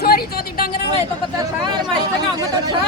छोरी चौथी डंगरा में तो पता था हमारी जगह में तो था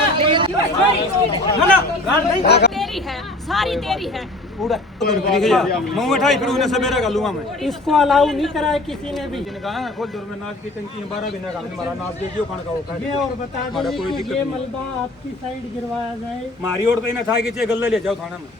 तेरी है सारी तेरी है मुंह उठाई फिर उन्हें सवेरा कर लूंगा मैं। इसको अलाउ नहीं करा है किसी ने भी। कहा खोल दूर में नाच की टंकी 12 महीने का हमारा नाच देखियो खान का वो ये और बता दीजिए कि ये मलबा आपकी साइड गिरवाया जाए। मारी ओर तो इन्हें था कि गल्ला ले जाओ थाना में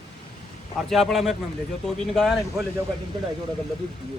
और चापड़ा महकमे में ले जाओ तो भी गाया नहीं खोल ले जाओ दिन कढ़ाई जोड़ा गल्ला दूध पियो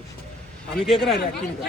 हमें क्या कराए रैकिंग का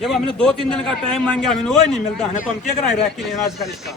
जब हमने 2-3 दिन का टाइम मांगे हमें वो नहीं मिलता है तो हम क्या कराए रैकिंग अनाज का इसका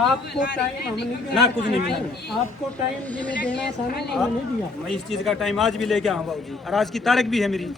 आपको टाइम हमने ना कुछ नहीं मिला आपको टाइम जिन्हें देना था ना हमने दिया। मैं इस चीज का टाइम आज भी लेके आऊँ बाबूजी और आज की तारीख भी है मेरी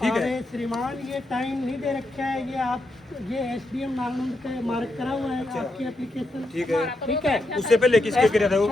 ठीक है। अरे श्रीमान ये टाइम नहीं दे रखा है ये आप ये एसडीएम नालंद का मार्क करा हुआ है आपकी एप्लीकेशन ठीक है है। उससे पहले किसके गिरा था वो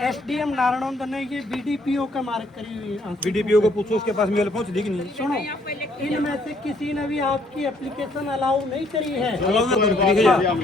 एसडीएम नारायण ने ये बीडीपीओ का मार्क करी हुई है। बीडीपीओ को पूछो उसके पास मेल पहुंच दी कि नहीं। सुनो इनमें से किसी ने भी आपकी एप्लीकेशन अलाउ नहीं करी है।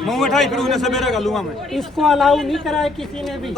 मुंह उठाई फिर उन्हें सवेरा कर लूंगा मैं। इसको अलाउ नहीं करा है किसी ने भी।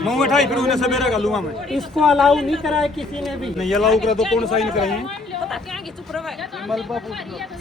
मुंह उठाई फिर उन्हें सवेरा कर लूंगा मैं। इसको अलाउ नहीं करा है किसी ने भी। नहीं अलाउ करा तो कौन साइन कराएंगे। पता क्या कि चुप रहो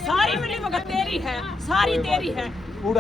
सारी मिली मगर तेरी है सारी तेरी है कोई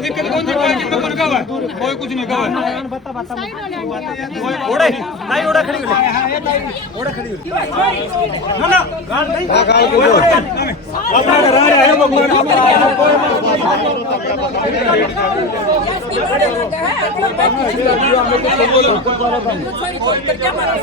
दिक्कत कौन सी कोई दिक्कत कौन का है कोई कुछ नहीं कहा बता ओड़े नहीं ओड़ा खड़ी हो ओड़ा खड़ी हो ना ना गाल नहीं अपना घर आ रहा है भगवान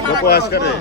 बकवास कर रहे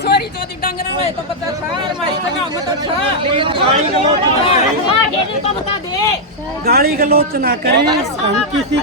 छोरी चौथी डंगरा में तो पता था हमारी जगह में तो था गाली गलौच ना करें। हम किसी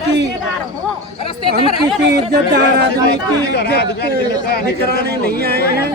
इज्जतदार आदमी की इज्जत निकराने नहीं आए हैं।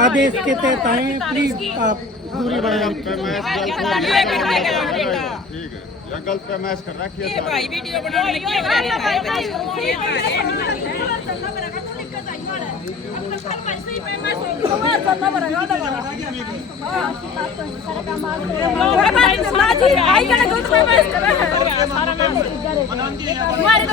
आदेश के तहत आए हैं। प्लीज आप दूरी बनाएं। गलत पे मैच कर रखिए भाई वीडियो बनाने में क्या कर रहे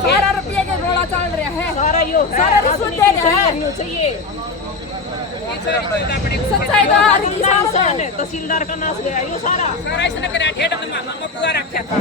सारा रुपये के रोड़ा चल रहा है सारा रिश्वत दे रहा है सच्चाई तहसीलदार का नाश ले आयो सारा इसने करा ठेठ में मामा पुआ रखा था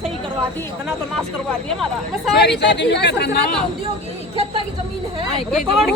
सही करवा दी इतना तो नाश करवा दिया हमारा सारी जमीन का था होगी खेता की जमीन है रिकॉर्ड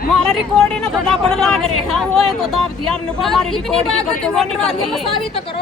हमारा रिकॉर्ड है ना तो दापड़ लाग रहे हैं वो है तो दाब दिया हमने को हमारी रिकॉर्ड की करते वो निकाल दिया मसावी तो करो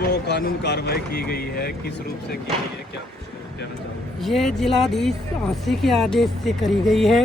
जो कानून कार्रवाई की गई है किस रूप से की गई है क्या कहना चाहोगे। ये जिलाधीश आसी के आदेश से करी गई है।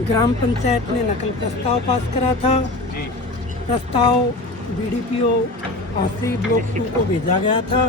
ग्राम पंचायत ने नकल प्रस्ताव पास करा था। प्रस्ताव बीडीपीओ आसी ब्लॉक 2 को भेजा गया था।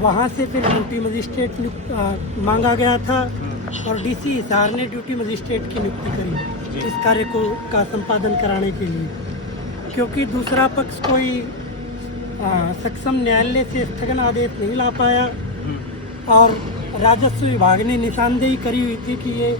वहाँ से फिर ड्यूटी मजिस्ट्रेट मांगा गया था और डीसी हिसार ने ड्यूटी मजिस्ट्रेट की नियुक्ति करी इस कार्य को का संपादन कराने के लिए। क्योंकि दूसरा पक्ष कोई सक्षम न्यायालय से स्थगन आदेश नहीं ला पाया और राजस्व विभाग ने निशानदेही करी हुई थी कि ये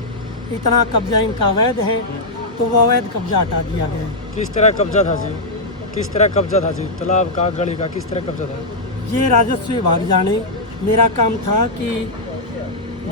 इतना कब्जा इनका अवैध है तो वो अवैध कब्जा हटा दिया गया। किस तरह कब्जा था जी किस तरह कब्जा था जी तालाब का गली का किस तरह कब्जा था ये राजस्व विभाग जाने। मेरा काम था कि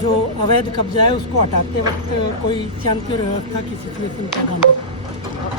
जो अवैध कब्जा है उसको हटाते वक्त कोई शांति और व्यवस्था की सिचुएशन पैदा न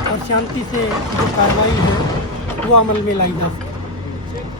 और शांति से जो कार्रवाई है वो अमल में लाई जा सके।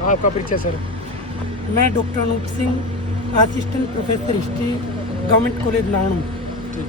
आपका परिचय सर। मैं doctor Anoop Singh assistant professor history government college Narayan.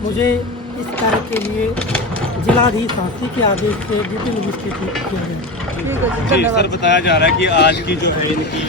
मुझे इस कार्य के लिए जिलाधीश आसी के आदेश से ड्यूटी मजिस्ट्रेट नियुक्त किया गया। जी सर बताया जा रहा है कि आज की जो है इनकी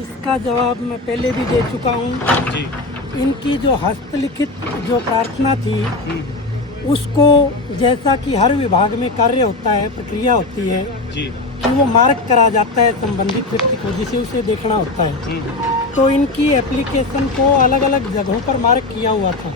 इसका जवाब मैं पहले भी दे चुका हूँ। इनकी जो हस्तलिखित जो प्रार्थना थी उसको जैसा कि हर विभाग में कार्य होता है प्रक्रिया होती है कि वो मार्क करा जाता है संबंधित व्यक्ति को जिसे उसे देखना होता है। तो इनकी एप्लीकेशन को अलग अलग जगहों पर मार्क किया हुआ था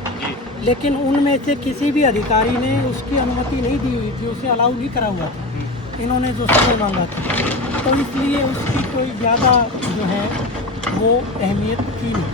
लेकिन उनमें से किसी भी अधिकारी ने उसकी अनुमति नहीं दी हुई थी उसे अलाउ नहीं करा हुआ था। इन्होंने जो समय मांगा था तो इसलिए उसकी कोई ज़्यादा जो है वो अहमियत थी नहीं।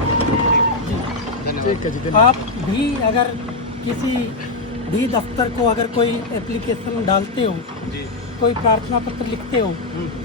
जी आप भी अगर किसी भी दफ्तर को अगर कोई एप्लीकेशन डालते हो, कोई प्रार्थना पत्र लिखते हो,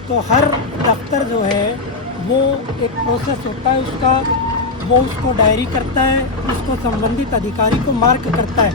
तो हर दफ्तर जो है वो एक प्रोसेस होता है उसका, वो उसको डायरी करता है, उसको संबंधित अधिकारी को मार्क करता है।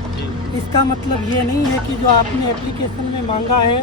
इसका मतलब ये नहीं है कि जो आपने एप्लीकेशन में मांगा है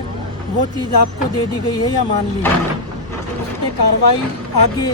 वो चीज़ आपको दे दी गई है या मान ली गई है, उस पर कार्रवाई आगे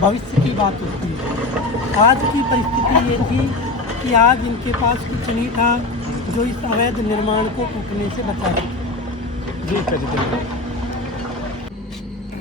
भविष्य की बात होती है। आज की परिस्थिति ये थी कि आज इनके पास कुछ नहीं था जो इस अवैध निर्माण को टूटने से बचा सके। जी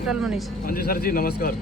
चल मनीष। हाँ जी सर जी, नमस्कार।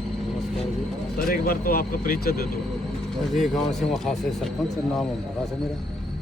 सर एक बार तो आपका परिचय दे दो। जी, गांव से वहाँ से सरपंच, नाम होगा से मेरा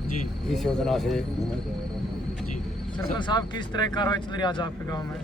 जी इस योजना से जी। सरपंच साहब, किस तरह कार्रवाई चल रही है आज आपके गांव में?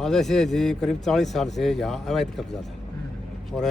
आज ऐसे जी करीब 40 साल से यहाँ अवैध कब्जा था और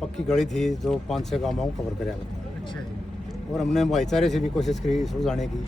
पक्की गली थी जो 5-6 गाँवों को कवर कराया करता। अच्छा जी। और हमने भाईचारे से भी कोशिश करी सुलझाने की,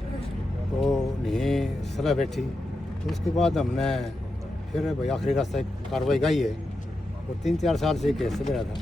तो नहीं सलाह बैठी। तो उसके बाद हमने फिर भाई आखिरी रास्ता एक कार्रवाई गाई है। वो 3-4 साल से केस चल रहा था,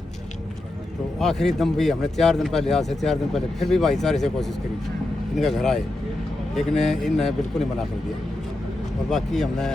तो आखिरी दम भी हमने 4 दिन पहले, आज से 4 दिन पहले फिर भी भाईचारे से कोशिश करी, इनका घर आए, लेकिन इनने बिल्कुल ही मना कर दिया। और बाकी हमने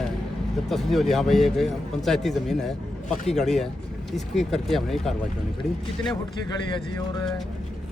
जब तस्वीर हो ली, हाँ भाई एक पंचायती ज़मीन है, पक्की गली है, इसकी करके हमने ये कार्रवाई करनी पड़ी। कितने फुट की गली है जी? और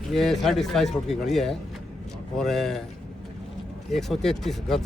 ये 27.5 फुट की गली है और 133 गज,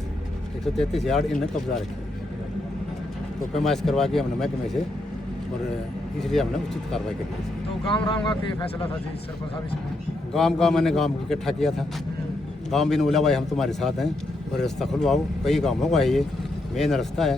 133 यार्ड इनने कब्जा रखा है। तो पैमाइश करवा के हमने महकमे से, और इसलिए हमने उचित कार्रवाई करी। तो गांव राम का क्या फैसला था जी सरपंच साहब इसमें? गांव मैंने गांव को इकट्ठा किया था। गांव भी ने बोला भाई हम तुम्हारे साथ हैं और रास्ता खुलवाओ। कई गाँवों का है, ये मेन रास्ता है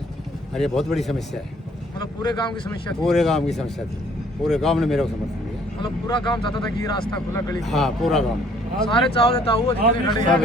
और ये बहुत बड़ी समस्या है। मतलब पूरे गांव की समस्या थी? पूरे गांव की समस्या थी, पूरे गांव ने मेरा समर्थन दिया। मतलब पूरा गांव चाहता था कि ये रास्ता खुला गली का? हाँ, पूरा गांव सारे चाव देता हुआ जितने खड़े हैं सब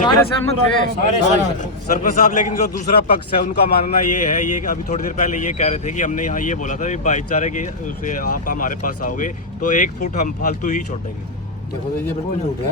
सारे सहमत थे। सरपंच साहब, लेकिन जो दूसरा पक्ष है उनका मानना ये है, ये अभी थोड़ी देर पहले ये कह रहे थे कि हमने यहाँ ये बोला था कि भाईचारे के उसे आप हमारे पास आओगे तो 1 फुट हम फालतू ही छोड़ देंगे। देखो ये बिल्कुल झूठ है।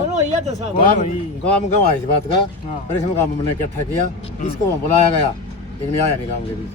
गाँव है इस बात का, पर इसमें गाँव हमने इकट्ठा किया, इसको बुलाया गया लेकिन आया नहीं गाँव के बीच।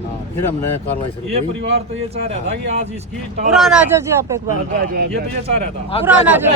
हाँ, फिर हमने कार्रवाई शुरू ये की। परिवार तो ये चाह रहा था कि आज इसकी पुराना जी आप एक बार ये तो ये चाह रहा था। पुराना तो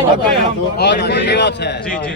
आज जी जी।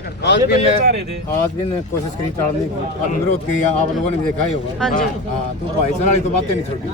आज भी ने कोशिश करी टालने की, आज विरोध किया, आप लोगों ने भी देखा ही होगा। हाँ, तो भाईचारा वाली तो बातें नहीं छोड़ी।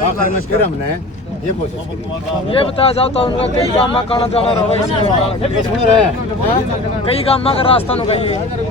आखिर में फिर हमने ये कोशिश की। ये बताया जाओ तो उनका कई गांव में काना जाना रहा ये सुन रहे हैं? कई गांव में का रास्ता नु गई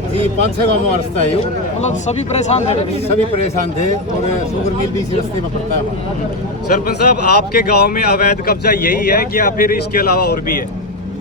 जी 5-6 गाँव में रास्ता है, मतलब सभी परेशान थे। सभी परेशान थे और शुगर मिल भी इस रास्ते में पड़ता है हमारा। सरपंच साहब, आपके गांव में अवैध कब्जा यही है कि या फिर इसके अलावा और भी है?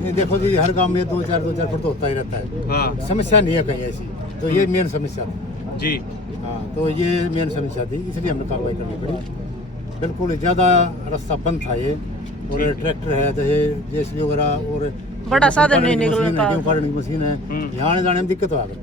ये देखो जी, हर गांव में 2-4 फुट तो होता ही रहता है। हाँ समस्या नहीं है कहीं ऐसी, तो ये मेन समस्या थी। जी। हाँ, तो ये मेन समस्या थी, इसलिए हमने कार्रवाई करनी पड़ी। बिल्कुल ज़्यादा रास्ता बंद था ये, और ट्रैक्टर है जैसे जेसीबी वगैरह और बड़ा साधन नहीं निकल मशीन है, रहा। गेहूं काटने की मशीन है, यहाँ आने जाने में दिक्कत आ गई।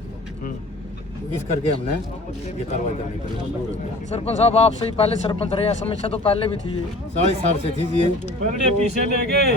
इस करके हमने ये कार्रवाई करनी पड़ी, मजबूर हो गया। सरपंच साहब, आप से पहले सरपंच रहे हैं, समस्या तो पहले भी थी। 40 साल से थी जी ये। पहले पीछे ले गए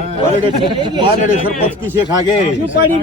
सरपंच पीछे खा गए, सारे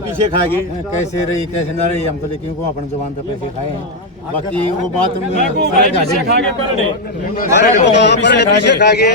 पीछे खा गए। कैसे रही कैसे ना रही, हम तो लेकिन को अपने जवान पे पैसे खाए हैं। बाकी वो बात पीछे खा गए पहले पीछे खा गए।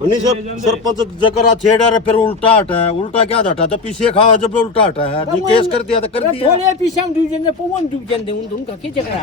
सरपंच जकरा छेड़ा रे फिर उल्टा हटा है। उल्टा क्या हटा तो पीछे खाओ, जब उल्टा हटा है जो केस कर दिया तो कर दिया। थोड़े पीछे हम डिवीजन में पवन डिवीजन दे उनका क्या चक्कर है?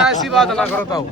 ऐसी बात ना करो तो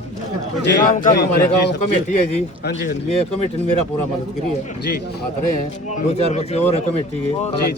गाँव का हमारे गाँव कमेटी है जी। हाँ जी, ये कमेटी ने मेरा पूरा मदद करी है जी। साथ रहे हैं, 2-4 बच्चे और है कमेटी के,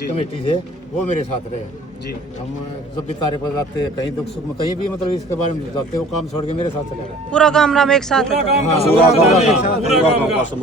कमेटी से वो मेरे साथ रहे हैं जी। हम जब भी तारे पर जाते हैं, कहीं दुख सुख में कहीं भी, मतलब इसके बारे में जाते हैं, वो काम छोड़ के मेरे साथ चले गए। पूरा काम राम एक साथ है।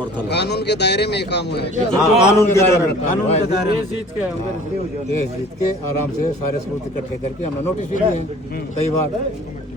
कानून के दायरे में काम हुआ है। कानून के दायरे में जीत के आराम से सारे सबूत इकट्ठे करके हमने नोटिस भी दिए हैं कई बार,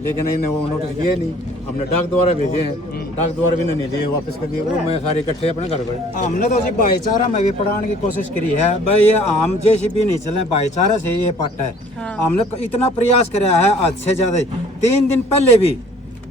लेकिन इन्हें वो नोटिस दिए नहीं। हमने डाक द्वारा भेजे हैं, डाक द्वारा भी नहीं लिए, वापस कर दिए। वो मैं सारे इकट्ठे अपने घर पर। हमने तो जी भाईचारा में भी पढ़ाने की कोशिश करी है भाई, ये आम जैसे भी नहीं चले, भाईचारा से ये पट है। हमने इतना प्रयास कराया है आज से ज्यादा। 3 दिन पहले भी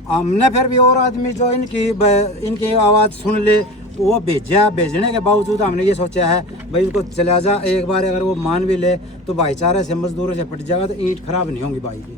हमने फिर भी और आदमी जो इनकी आवाज़ सुन ले वो भेजने के बावजूद हमने ये सोचा है भाई उसको चला जा, एक बार अगर वो मान भी ले तो भाईचारे से मजदूरों से पट जाएगा तो ईंट खराब नहीं होंगी भाई की।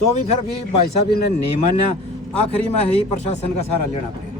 तो भी फिर भी भाई साहब ने नहीं माना, आखिरी में ही प्रशासन का सहारा लेना पड़ेगा।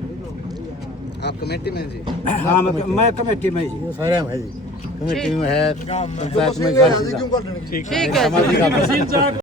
आप कमेटी में जी? हाँ मैं कमेटी में जी। ये सारे में है जी, कमेटी में है, पंचायत में ठीक है।